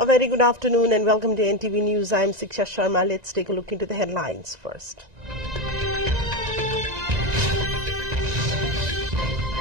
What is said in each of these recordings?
A very good afternoon and welcome to NTV News. I am Siksha Sharma. Let's take a look into the headlines first.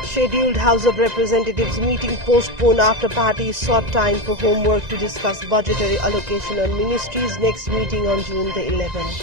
Scheduled House of Representatives meeting postponed after parties sought time for homework to discuss budgetary allocation on ministries. Next meeting on June the 11th.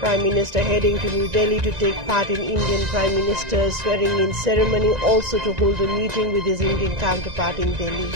Prime Minister heading to New Delhi to take part in Indian Prime Minister's swearing-in ceremony, also to hold a meeting with his Indian counterpart in Delhi.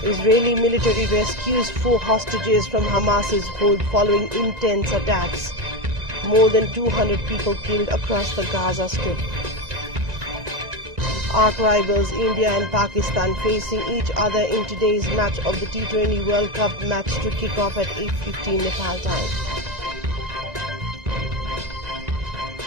Israeli military rescues 4 hostages from Hamas's hold following intense attacks. More than 200 people killed across the Gaza Strip. Arch rivals India and Pakistan facing each other in today's match of the T20 World Cup match to kick off at 8:15 Nepal time.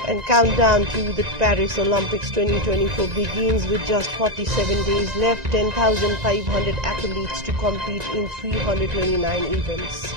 And countdown to the Paris Olympics 2024 begins with just 47 days left. 10,500 athletes to compete in 329 events.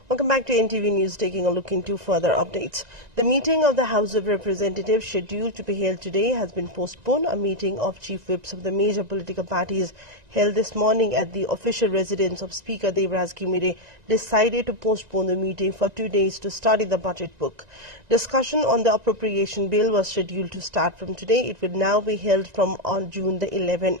Welcome back to NTV News, taking a look into further updates. The meeting of the House of Representatives scheduled to be held today has been postponed. A meeting of chief whips of the major political parties held this morning at the official residence of Speaker Devraj Kimire decided to postpone the meeting for 2 days to study the budget book. Discussion on the appropriation bill was scheduled to start from today. It will now be held from on June the 11th.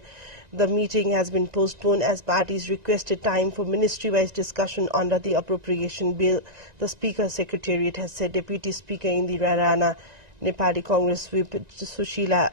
The meeting has been postponed as parties requested time for ministry-wise discussion under the appropriation bill. The Speaker's Secretariat has said Deputy Speaker Indira Rana, Nepali Congress Whip Sushila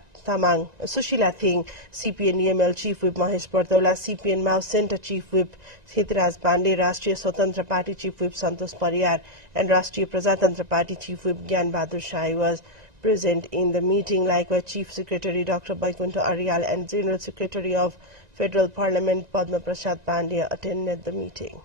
Thing, CPN EML Chief Whip Mahesh Bartola, CPN Mao Center Chief Whip Hitraj Pandey, Rashtriya Swatantra Party Chief Whip Santosh Pariyar, and Rashtriya Prajatantra Party Chief Whip Gyan Bahadur Shai was present in the meeting. Likewise, Chief Secretary Dr. Baikunta Aryal and General Secretary of Federal Parliament Padma Prasad Pandya attended the meeting.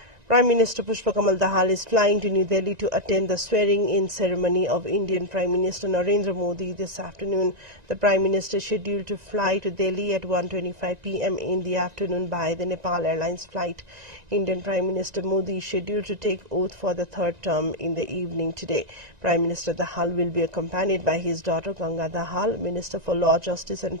Prime Minister Pushpa Kamal Dahal is flying to New Delhi to attend the swearing-in ceremony of Indian Prime Minister Narendra Modi this afternoon. The Prime Minister is scheduled to fly to Delhi at 1:25 p.m. in the afternoon by the Nepal Airlines flight. Indian Prime Minister Modi is scheduled to take oath for the 3rd term in the evening today. Prime Minister Dahal will be accompanied by his daughter Ganga Dahal, Minister for Law, Justice and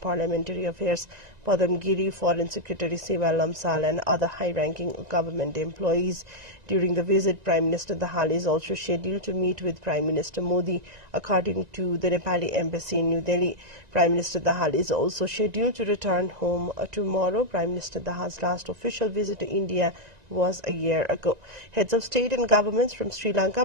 Parliamentary Affairs Padam Giri, Foreign Secretary Seva Lamsal and other high-ranking government employees. During the visit, Prime Minister Dahal is also scheduled to meet with Prime Minister Modi, according to the Nepali Embassy in New Delhi. Prime Minister Dahal is also scheduled to return home tomorrow. Prime Minister Dahal's last official visit to India was a year ago. Heads of state and governments from Sri Lanka,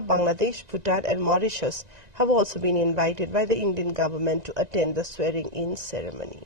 Bangladesh, Bhutan and Mauritius have also been invited by the Indian government to attend the swearing-in ceremony.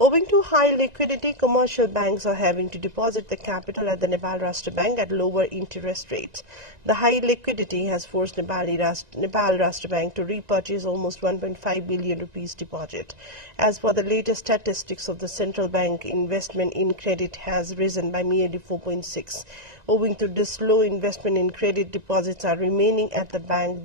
Owing to high liquidity, commercial banks are having to deposit the capital at the Nepal Rashtra Bank at lower interest rates. The high liquidity has forced Nepal Rashtra Bank to repurchase almost 1.5 billion rupees deposit. As for the latest statistics of the central bank, investment in credit has risen by merely 4.6. Owing to this low investment in credit, deposits are remaining at the bank.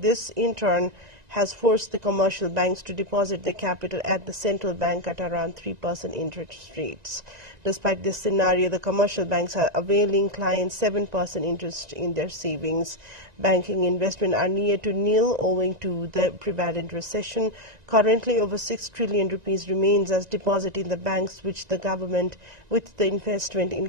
This in turn has forced the commercial banks to deposit the capital at the central bank at around 3% interest rates. Despite this scenario, the commercial banks are availing clients 7% interest in their savings. Banking investment are near to nil owing to the prevalent recession. Currently, over 6 trillion rupees remains as deposit in the banks, which the government, with the investment in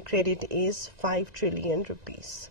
credit, is 5 trillion rupees.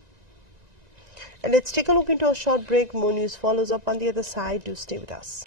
And let's take a look into a short break. More news follows up on the other side. Do stay with us.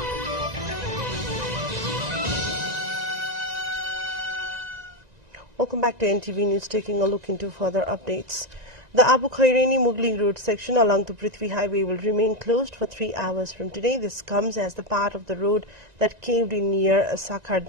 Welcome back to NTV News, taking a look into further updates. The Abu Khairani Mugli Road section along the Prithvi Highway will remain closed for 3 hours from today. This comes as the part of the road that caved in near Sakar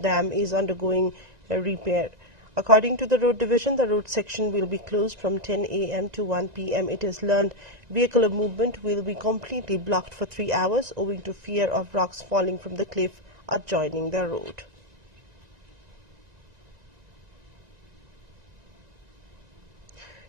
Dam is undergoing a repair. According to the road division, the road section will be closed from 10 a.m. to 1 p.m. It is learned vehicular movement will be completely blocked for 3 hours owing to fear of rocks falling from the cliff adjoining the road.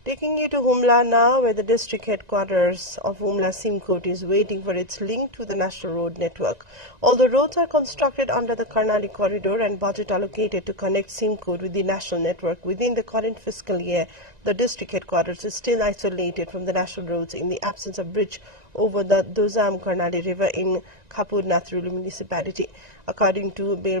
Taking you to Humla now, where the district headquarters of Humla Simcote is waiting for its link to the national road network. Although roads are constructed under the Karnali corridor and budget allocated to connect Simcote with the national network within the current fiscal year, the district headquarters is still isolated from the national roads in the absence of bridge over the Dozam Karnali River in Khapur Nathruli municipality. According to Bir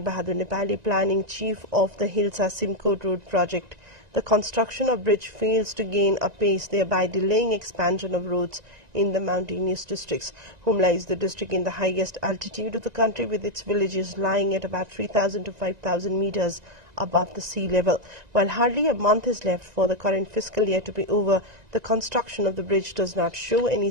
Bahadur Nepali, planning chief of the Hilsa Simcote Road project, the construction of bridge fails to gain a pace, thereby delaying expansion of roads in the mountainous districts. Humla is the district in the highest altitude of the country, with its villages lying at about 3,000 to 5,000 meters above the sea level. While hardly a month is left for the current fiscal year to be over, the construction of the bridge does not show any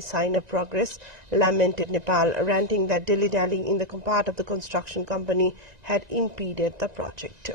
sign of progress, lamented Nepal, ranting that dilly-dallying in the part of the construction company had impeded the project.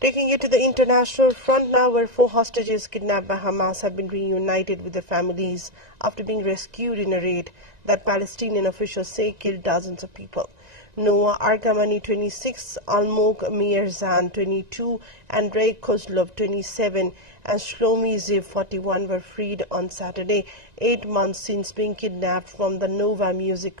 Taking you to the international front now, where 4 hostages kidnapped by Hamas have been reunited with their families after being rescued in a raid that Palestinian officials say killed dozens of people. Noah Argamani, 26, Almog Mirzan, 22, Andrei Kozlov, 27, and Shlomi Ziv, 41, were freed on Saturday, 8 months since being kidnapped from the Nova Music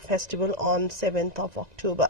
Festival on 7th of October.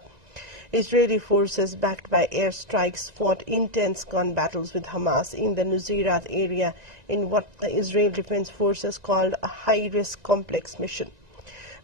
Israeli forces, backed by airstrikes, fought intense gun battles with Hamas in the Nuseirat area in what the Israel Defense Forces called a high-risk complex mission.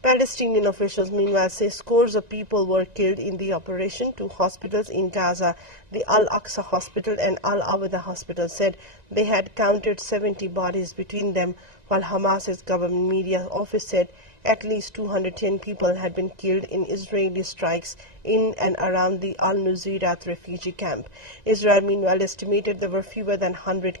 Palestinian officials meanwhile say scores of people were killed in the operation. 2 hospitals in Gaza, the Al-Aqsa Hospital and Al-Awada Hospital, said they had counted 70 bodies between them, while Hamas's government media office said at least 210 people had been killed in Israeli strikes in and around the Al-Nuseirat refugee camp. Israel meanwhile estimated there were fewer than 100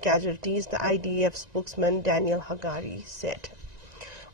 casualties, the IDF spokesman Daniel Hagari said.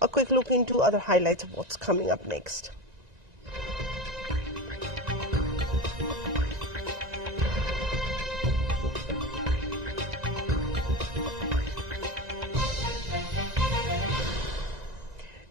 A quick look into other highlights of what's coming up next.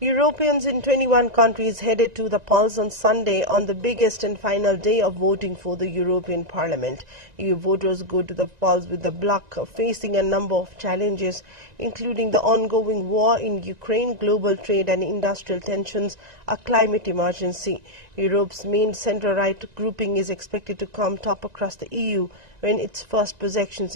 Europeans in 21 countries headed to the polls on Sunday on the biggest and final day of voting for the European Parliament. EU voters go to the polls with the bloc facing a number of challenges, including the ongoing war in Ukraine, global trade and industrial tensions, a climate emergency. Europe's main centre-right grouping is expected to come top across the EU when its first projections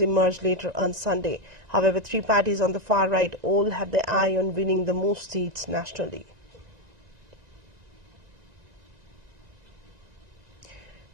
emerge later on Sunday. However, 3 parties on the far right all have their eye on winning the most seats nationally.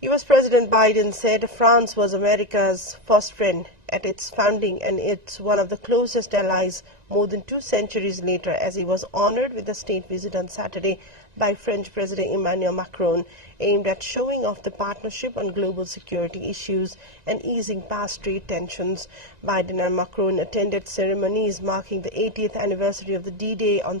US President Biden said France was America's first friend at its founding and it's one of the closest allies more than 2 centuries later, as he was honored with a state visit on Saturday by French President Emmanuel Macron, aimed at showing off the partnership on global security issues and easing past trade tensions. Biden and Macron attended ceremonies marking the 80th anniversary of the D-Day on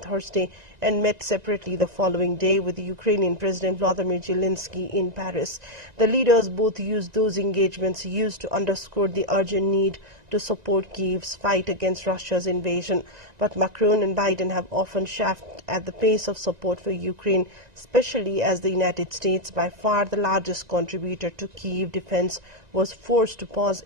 Thursday and met separately the following day with the Ukrainian President Volodymyr Zelensky in Paris. The leaders both used those engagements to underscore the urgent need to support Kyiv's fight against Russia's invasion. But Macron and Biden have often chafed at the pace of support for Ukraine, especially as the United States, by far the largest contributor to Kyiv defense, was forced to pause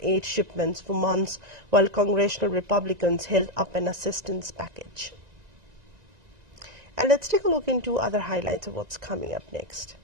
aid shipments for months while congressional Republicans held up an assistance package. And let's take a look into other highlights of what's coming up next.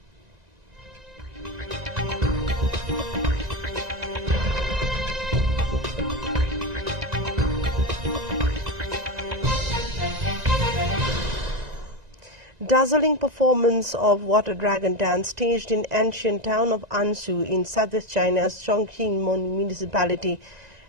Dazzling performance of water dragon dance staged in ancient town of Ansu in southeast China's Chongqing municipality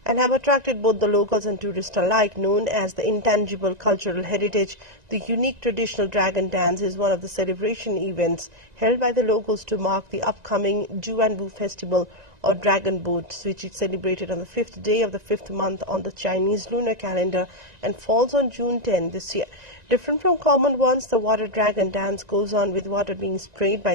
and have attracted both the locals and tourists alike. Known as the intangible cultural heritage, the unique traditional dragon dance is one of the celebration events held by the locals to mark the upcoming Duanbu festival or dragon boats, which is celebrated on the 5th day of the 5th month on the Chinese lunar calendar and falls on June 10 this year. Different from common ones, the water dragon dance goes on with water being sprayed by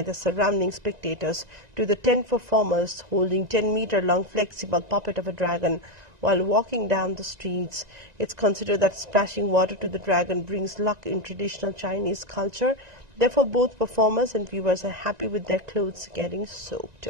the surrounding spectators to the 10 performers holding 10-meter-long flexible puppet of a dragon while walking down the streets. It's considered that splashing water to the dragon brings luck in traditional Chinese culture. Therefore, both performers and viewers are happy with their clothes getting soaked.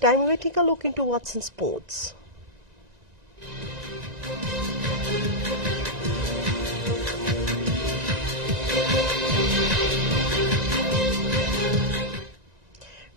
Time we take a look into what's in sports.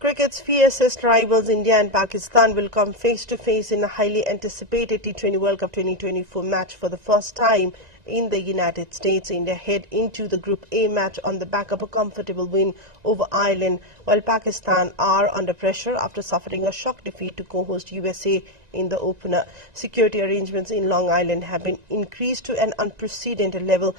Cricket's fiercest rivals India and Pakistan will come face to face in a highly anticipated T20 World Cup 2024 match for the first time in the United States. India head into the Group A match on the back of a comfortable win over Ireland, while Pakistan are under pressure after suffering a shock defeat to co-host USA in the opener. Security arrangements in Long Island have been increased to an unprecedented level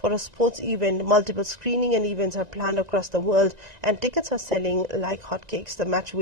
for a sports event. Multiple screening and events are planned across the world, and tickets are selling like hotcakes. The match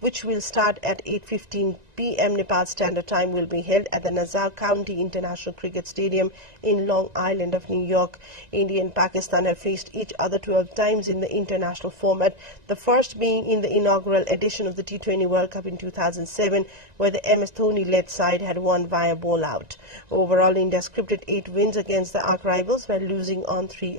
which will start at 8:15 p.m. Nepal Standard Time, will be held at the Nassau County International Cricket Stadium in Long Island of New York. India and Pakistan have faced each other 12 times in the international format, the first being in the inaugural edition of the T20 World Cup in 2007, where the MS Dhoni-led side had won via ball-out. Overall, India scripted 8 wins against the arch rivals while losing on 3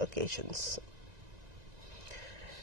occasions.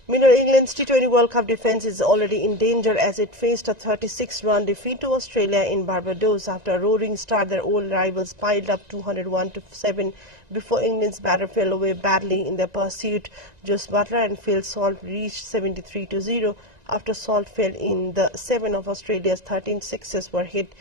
Meanwhile, England's T20 World Cup defence is already in danger as it faced a 36-run defeat to Australia in Barbados. After a roaring start, their old rivals piled up 201-7 before England's batter fell away badly in their pursuit. Jos Buttler and Phil Salt reached 73-0 after Salt fell in the 7 of Australia's 13 sixes were hit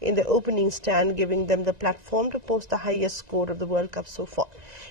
in the opening stand, giving them the platform to post the highest score of the World Cup so far.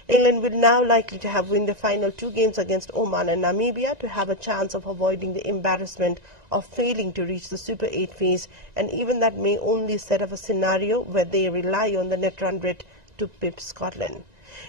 England will now likely to have win the final 2 games against Oman and Namibia to have a chance of avoiding the embarrassment of failing to reach the Super 8 phase, and even that may only set up a scenario where they rely on the net run rate to pip Scotland.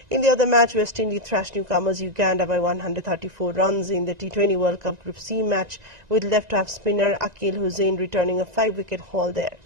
In the other match, West Indies thrashed newcomers Uganda by 134 runs in the T20 World Cup Group C match, with left-half spinner Akil Hussain returning a 5-wicket haul there.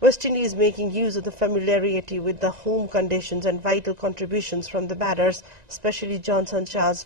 West Indies making use of the familiarity with the home conditions and vital contributions from the batters, especially Johnson Charles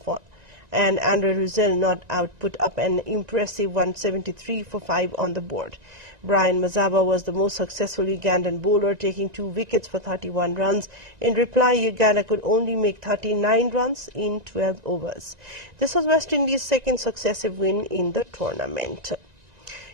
and Andre Russell not out, put up an impressive 173 for 5 on the board. Brian Mazaba was the most successful Ugandan bowler, taking 2 wickets for 31 runs. In reply, Uganda could only make 39 runs in 12 overs. This was West Indies' second successive win in the tournament.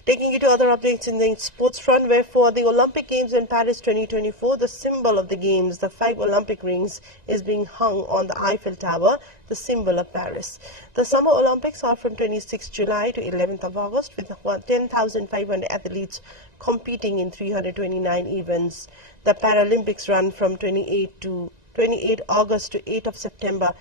Taking you to other updates in the sports front, where for the Olympic Games in Paris 2024, the symbol of the Games, the 5 Olympic rings, is being hung on the Eiffel Tower, the symbol of Paris. The Summer Olympics are from 26 July to 11th of August, with 10,500 athletes competing in 329 events. The Paralympics run from 28 August to 8 of September,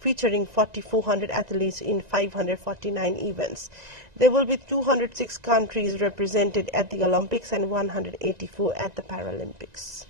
featuring 4,400 athletes in 549 events. There will be 206 countries represented at the Olympics and 184 at the Paralympics.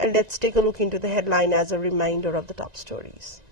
And let's take a look into the headline as a reminder of the top stories.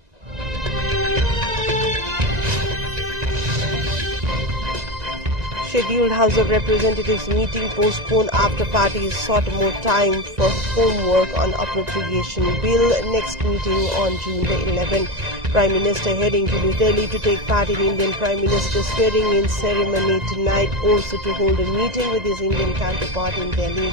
Scheduled House of Representatives meeting postponed after parties sought more time for homework on appropriation bill. Next meeting on June the 11th. Prime Minister heading to New Delhi to take part in Indian Prime Minister's swearing-in ceremony tonight, also to hold a meeting with his Indian counterpart in Delhi.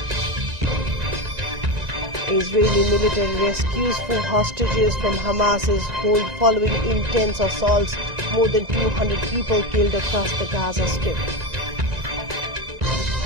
Israeli military rescues 4 hostages from Hamas's hold following intense assaults. More than 200 people killed across the Gaza Strip.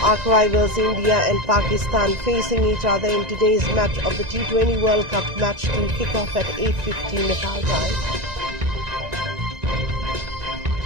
Arch rivals India and Pakistan facing each other in today's match of the T20 World Cup. Match will kick off at 8:15 Nepal time.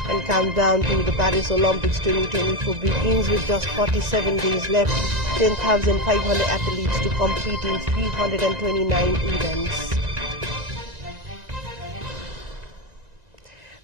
And countdown to the Paris Olympics 2024 begins with just 47 days left. 10,500 athletes to compete in 329 events.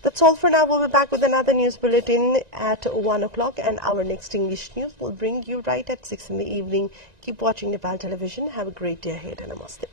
That's all for now. We'll be back with another news bulletin at 1 o'clock, and our next English news will bring you right at 6 in the evening. Keep watching Nepal television. Have a great day ahead, and namaste.